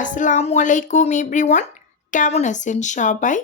আসসালামু আলাইকুম এভরিওয়ান। কেমন আছেন সবাই?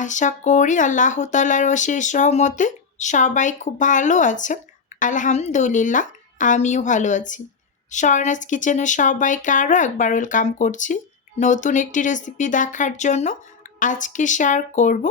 আশা করি আল্লাহ তাআলার অশেষ রহমতে সবাই খুব ভালো আছেন। আলহামদুলিল্লাহ আমিও ভালো আছি। স্বর্ণাজ কিচেনে সবাইকে আরও একবার ওয়েলকাম করছি নতুন একটি রেসিপি দেখার জন্য। আজকে শেয়ার করব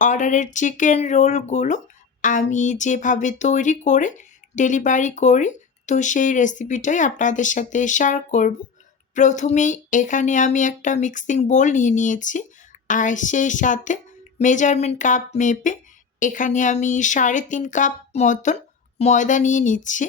অর্ডারের চিকেন রোলগুলো আমি যেভাবে তৈরি করে ডেলিভারি করি, তো সেই রেসিপিটাই আপনাদের সাথে শেয়ার করব। প্রথমেই এখানে আমি একটা মিক্সিং বোল নিয়ে নিয়েছি, আর সেই সাথে মেজারমেন্ট কাপ মেপে এখানে আমি 3.5 কাপ মতন ময়দা নিয়ে নিচ্ছি।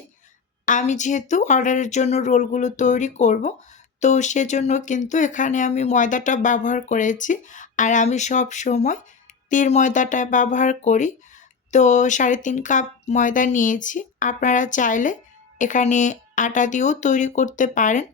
আমি যেহেতু অর্ডারের জন্য রোলগুলো তৈরি করব, তো সেজন্য কিন্তু এখানে আমি ময়দাটা ব্যবহার করেছি। আর আমি সব সময় তীর ময়দাটা ব্যবহার করি। তো 3.5 কাপ ময়দা নিয়েছি। আপনারা চাইলে এখানে আটা দিয়েও তৈরি করতে পারেন।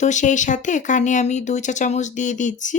তো সেই সাথে এখানে আমি 2 চা চামচ দিয়ে দিচ্ছি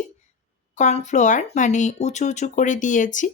কর্নফ্লাওয়ার, মানে উঁচু উঁচু করে দিয়েছি।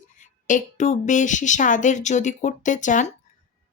একটু বেশি স্বাদের যদি করতে চান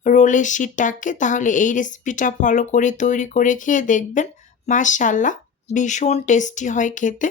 রোলের শিটটাকে, তাহলে এই রেসিপিটা ফলো করে তৈরি করে খেয়ে দেখবেন, মাশাআল্লাহ ভীষণ টেস্টি হয় খেতে।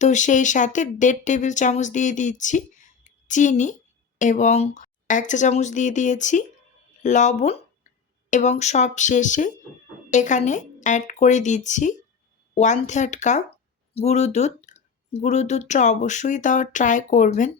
তো সেই সাথে 1.5 টেবিল চামচ দিয়ে দিচ্ছি চিনি, এবং 1 চা চামচ দিয়ে দিয়েছি লবণ, এবং সব শেষে এখানে অ্যাড করে দিচ্ছি 1/3 কাপ গুঁড়ো দুধ। গুঁড়ো দুধটা অবশ্যই দেওয়ার ট্রাই করবেন,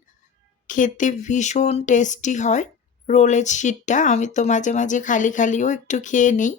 খেতে ভীষণ টেস্টি হয় রোলের শিটটা। আমি তো মাঝে মাঝে খালি খালিও একটু খেয়ে নিই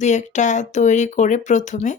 2-1টা তৈরি করে প্রথমে।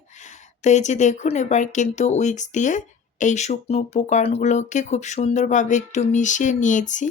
তো এই যে দেখুন, এবার কিন্তু উইক্স দিয়ে এই শুকনো উপকরণগুলোকে খুব সুন্দরভাবে একটু মিশিয়ে নিয়েছি।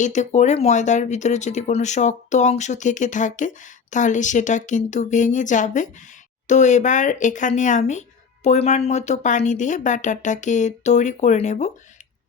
এতে করে ময়দার ভিতরে যদি কোনো শক্ত অংশ থেকে থাকে তাহলে সেটা কিন্তু ভেঙে যাবে। তো এবার এখানে আমি পরিমাণ মতো পানি দিয়ে ব্যাটারটাকে তৈরি করে নেব,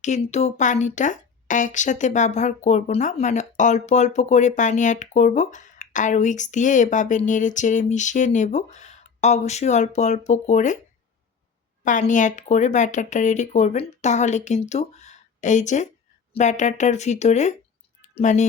কিন্তু পানিটা একসাথে ব্যবহার করব না, মানে অল্প অল্প করে পানি অ্যাড করব আর উইক্স দিয়ে এভাবে নেড়ে চেড়ে মিশিয়ে নেব। অবশ্যই অল্প অল্প করে পানি অ্যাড করে ব্যাটারটা রেডি করবেন, তাহলে কিন্তু এই যে ব্যাটারটার ভিতরে মানে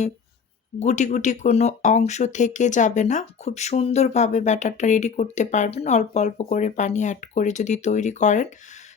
গুটি গুটি কোনো অংশ থেকে যাবে না, খুব সুন্দরভাবে ব্যাটারটা রেডি করতে পারবেন অল্প অল্প করে পানি অ্যাড করে যদি তৈরি করেন।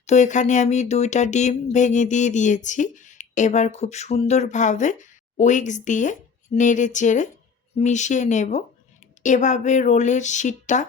তো এখানে আমি 2টা ডিম ভেঙে দিয়ে দিয়েছি। এবার খুব সুন্দরভাবে উইক্স দিয়ে নেড়ে চেড়ে মিশিয়ে নেব। এভাবে রোলের শিটটা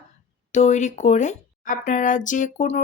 তৈরি করে আপনারা যে কোনো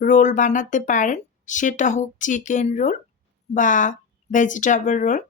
রোল বানাতে পারেন, সেটা হোক চিকেন রোল বা ভেজিটেবল রোল,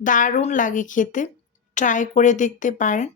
দারুণ লাগে খেতে। ট্রাই করে দেখতে পারেন।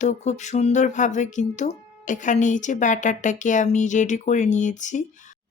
তো খুব সুন্দরভাবে কিন্তু এখানে এই যে ব্যাটারটাকে আমি রেডি করে নিয়েছি।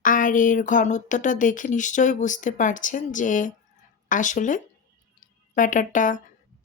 আর এর ঘনত্বটা দেখে নিশ্চয়ই বুঝতে পারছেন যে আসলে ব্যাটারটা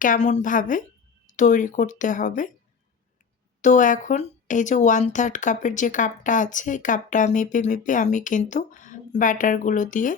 কেমনভাবে তৈরি করতে হবে। তো এখন এই যে 1/3 কাপের যে কাপটা আছে, এই কাপটা মেপে মেপে আমি কিন্তু ব্যাটারগুলো দিয়ে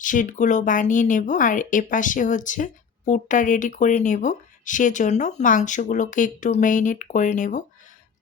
শিটগুলো বানিয়ে নেব। আর এপাশে হচ্ছে পুরটা রেডি করে নেব, সেজন্য মাংসগুলোকে একটু ম্যারিনেট করে নেব।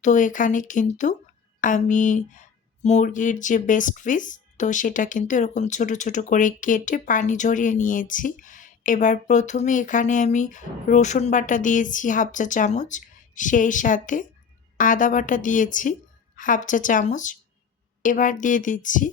তো এখানে কিন্তু আমি মুরগির যে বেস্ট পিস, তো সেটা কিন্তু এরকম ছোট ছোট করে কেটে পানি ঝরিয়ে নিয়েছি। এবার প্রথমে এখানে আমি রসুন বাটা দিয়েছি 1/2 চা চামচ, সেই সাথে আদা বাটা দিয়েছি 1/2 চা চামচ। এবার দিয়ে দিচ্ছি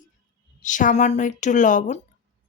সামান্য একটু লবণ।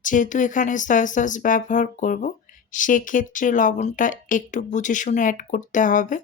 যেহেতু এখানে সয়া সস ব্যবহার করব, সেক্ষেত্রে লবণটা একটু বুঝে শুনে অ্যাড করতে হবে।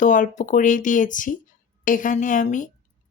তো অল্প করেই দিয়েছি। এখানে আমি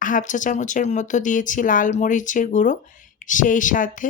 1/2 চা চামচের মতো দিয়েছি লাল মরিচের গুঁড়ো, সেই সাথে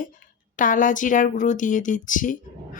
টালা জিরার গুঁড়ো দিয়ে দিচ্ছি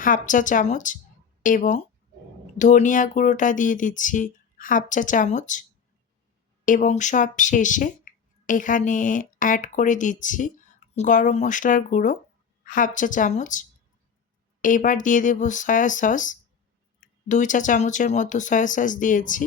1/2 চা চামচ, এবং ধনিয়া গুঁড়োটা দিয়ে দিচ্ছি 1/2 চা চামচ, এবং সব শেষে এখানে অ্যাড করে দিচ্ছি গরম মশলার গুঁড়ো 1/2 চা চামচ। এবার দিয়ে দেব সয়া সস, 2 চা চামচের মতো সয়া সস দিয়েছি।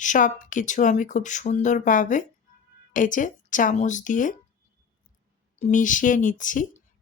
সব কিছু আমি খুব সুন্দরভাবে এই যে চামচ দিয়ে মিশিয়ে নিচ্ছি।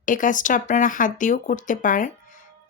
এই কাজটা আপনারা হাত দিয়েও করতে পারেন।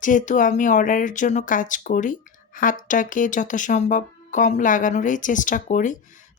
যেহেতু আমি অর্ডারের জন্য কাজ করি, হাতটাকে যথাসম্ভব কম লাগানোরই চেষ্টা করি।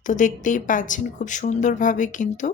তো দেখতেই পাচ্ছেন খুব সুন্দরভাবে কিন্তু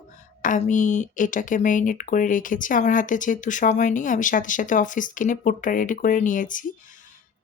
আমি এটাকে ম্যারিনেট করে রেখেছি। আমার হাতে যেহেতু সময় নেই, আমি সাথে সাথে অফিস কিনে পুরটা রেডি করে নিয়েছি।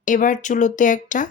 এবার চুলোতে একটা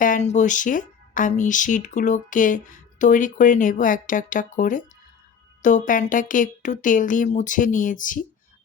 প্যান বসিয়ে আমি শিটগুলোকে তৈরি করে নেব একটা একটা করে। তো প্যানটাকে একটু তেল দিয়ে মুছে নিয়েছি।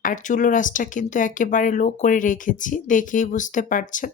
আর চুলোর আঁচটা কিন্তু একেবারে লো করে রেখেছি, দেখেই বুঝতে পারছেন।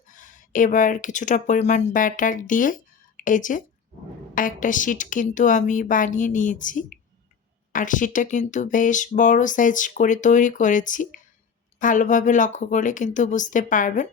এবার কিছুটা পরিমাণ ব্যাটার দিয়ে এই যে একটা শিট কিন্তু আমি বানিয়ে নিয়েছি। আর শিটটা কিন্তু বেশ বড় সাইজ করে তৈরি করেছি। ভালোভাবে লক্ষ্য করলে কিন্তু বুঝতে পারবেন।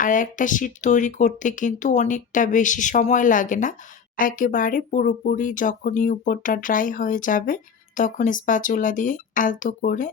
আর একটা শিট তৈরি করতে কিন্তু অনেকটা বেশি সময় লাগে না। একেবারে পুরোপুরি যখনই উপরটা ড্রাই হয়ে যাবে, তখন স্প্যাচুলা দিয়ে আলতো করে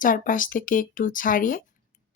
চারপাশ থেকে একটু ছাড়িয়ে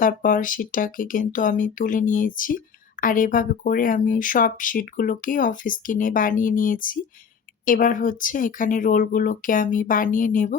তারপর শিটটাকে কিন্তু আমি তুলে নিয়েছি। আর এভাবে করে আমি সব শিটগুলোকেই অফিস কিনে বানিয়ে নিয়েছি। এবার হচ্ছে এখানে রোলগুলোকে আমি বানিয়ে নেব।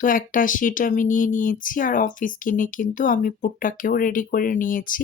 তো একটা শিট আমি নিয়ে নিয়েছি আর অফিস কিনে কিন্তু আমি পুরটাকেও রেডি করে নিয়েছি।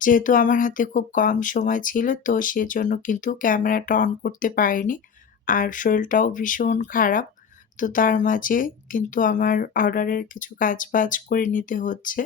যেহেতু আমার হাতে খুব কম সময় ছিল তো সেজন্য কিন্তু ক্যামেরাটা অন করতে পারিনি। আর শরীরটাও ভীষণ খারাপ। তো তার মাঝে কিন্তু আমার অর্ডারের কিছু কাজবাজ করে নিতে হচ্ছে।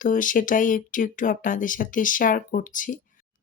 তো সেটাই একটু আপনাদের সাথে শেয়ার করছি।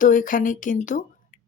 তো এখানে কিন্তু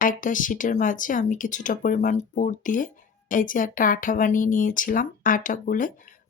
একটা শিটের মাঝে আমি কিছুটা পরিমাণ পুর দিয়ে এই যে একটা আঠা বানিয়ে নিয়েছিলাম আটা গুলে।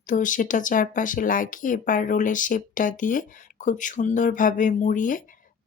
তো সেটা চারপাশে লাগিয়ে এবার রোলের শেপটা দিয়ে খুব সুন্দরভাবে মুড়িয়ে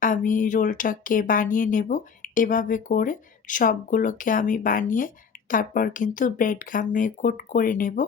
আমি রোলটাকে বানিয়ে নেব। এভাবে করে সবগুলোকে আমি বানিয়ে তারপর কিন্তু ব্রেড গামে কোট করে নেব।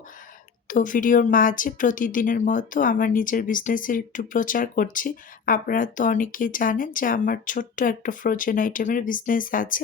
তো ভিডিওর মাঝে প্রতিদিনের মতো আমার নিজের বিজনেসের একটু প্রচার করছি। আপনারা তো অনেকেই জানেন যে আমার ছোট্ট একটা ফ্রোজেন আইটেমের বিজনেস আছে।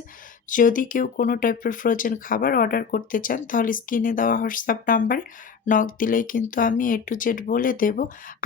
যদি কেউ কোনো টাইপের ফ্রোজেন খাবার অর্ডার করতে চান তাহলে স্ক্রিনে দেওয়া হোয়াটসঅ্যাপ নাম্বারে নক দিলেই কিন্তু আমি A to Z বলে দেব।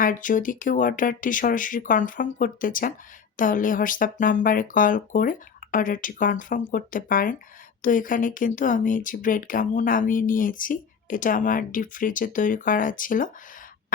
আর যদি কেউ অর্ডারটি সরাসরি কনফার্ম করতে চান তাহলে হোয়াটসঅ্যাপ নাম্বারে কল করে অর্ডারটি কনফার্ম করতে পারেন। তো এখানে কিন্তু আমি এই যে ব্রেড গামও নামিয়ে নিয়েছি। এটা আমার ডিপ ফ্রিজে তৈরি করা ছিল।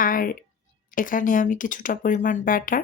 আর এখানে আমি কিছুটা পরিমাণ ব্যাটার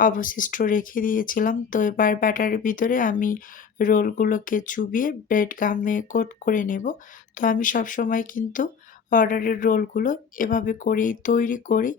অবশিষ্ট রেখে দিয়েছিলাম। তো এবার ব্যাটারের ভিতরে আমি রোলগুলোকে চুবিয়ে ব্রেড গামে কোট করে নেব। তো আমি সবসময় কিন্তু অর্ডারের রোলগুলো এভাবে করেই তৈরি করি।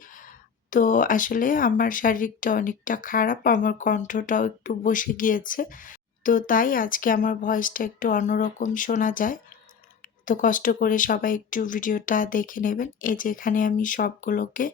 তো আসলে আমার শারীরিকটা অনেকটা খারাপ, আমার কণ্ঠটাও একটু বসে গিয়েছে। তো তাই আজকে আমার ভয়েসটা একটু অন্যরকম শোনা যায়। তো কষ্ট করে সবাই একটু ভিডিওটা দেখে নেবেন। এই যে এখানে আমি সবগুলোকে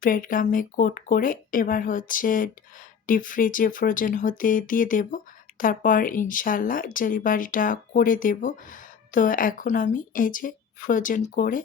ব্রেড গামে কোট করে এবার হচ্ছে ডিপ ফ্রিজে ফ্রোজেন হতে দিয়ে দেব। তারপর ইনশাআল্লাহ ডেলিভারিটা করে দেব। তো এখন আমি এই যে ফ্রোজেন করে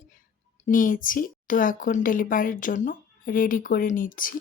নিয়েছি। তো এখন ডেলিভারির জন্য রেডি করে নিচ্ছি।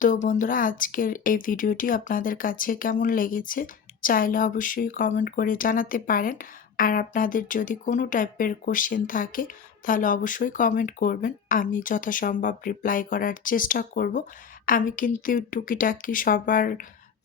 তো বন্ধুরা আজকের এই ভিডিওটি আপনাদের কাছে কেমন লেগেছে চাইলে অবশ্যই কমেন্ট করে জানাতে পারেন। আর আপনাদের যদি কোনো টাইপের কোশ্চেন থাকে তাহলে অবশ্যই কমেন্ট করবেন, আমি যথাসম্ভব রিপ্লাই করার চেষ্টা করব। আমি কিন্তু টুকিটাকি সবার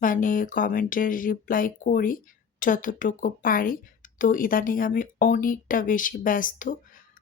মানে কমেন্টের রিপ্লাই করি যতটুকু পারি। তো ইদানিং আমি অনেকটা বেশি ব্যস্ত।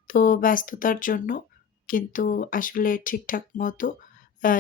তো ব্যস্ততার জন্য কিন্তু আসলে ঠিকঠাক মতো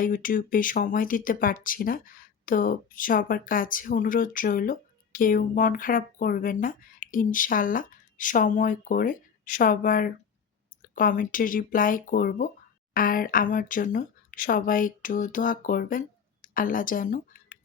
ইউটিউবে সময় দিতে পারছি না। তো সবার কাছে অনুরোধ রইল, কেউ মন খারাপ করবেন না। ইনশাআল্লাহ সময় করে সবার কমেন্টে রিপ্লাই করব। আর আমার জন্য সবাই একটু দোয়া করবেন। আল্লাহ যেন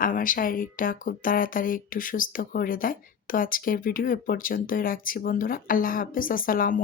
আমার শারীরিকটা খুব তাড়াতাড়ি একটু সুস্থ করে দেয়। তো আজকের ভিডিও এ পর্যন্তই রাখছি বন্ধুরা। আল্লাহ হাফেজ। আসসালামু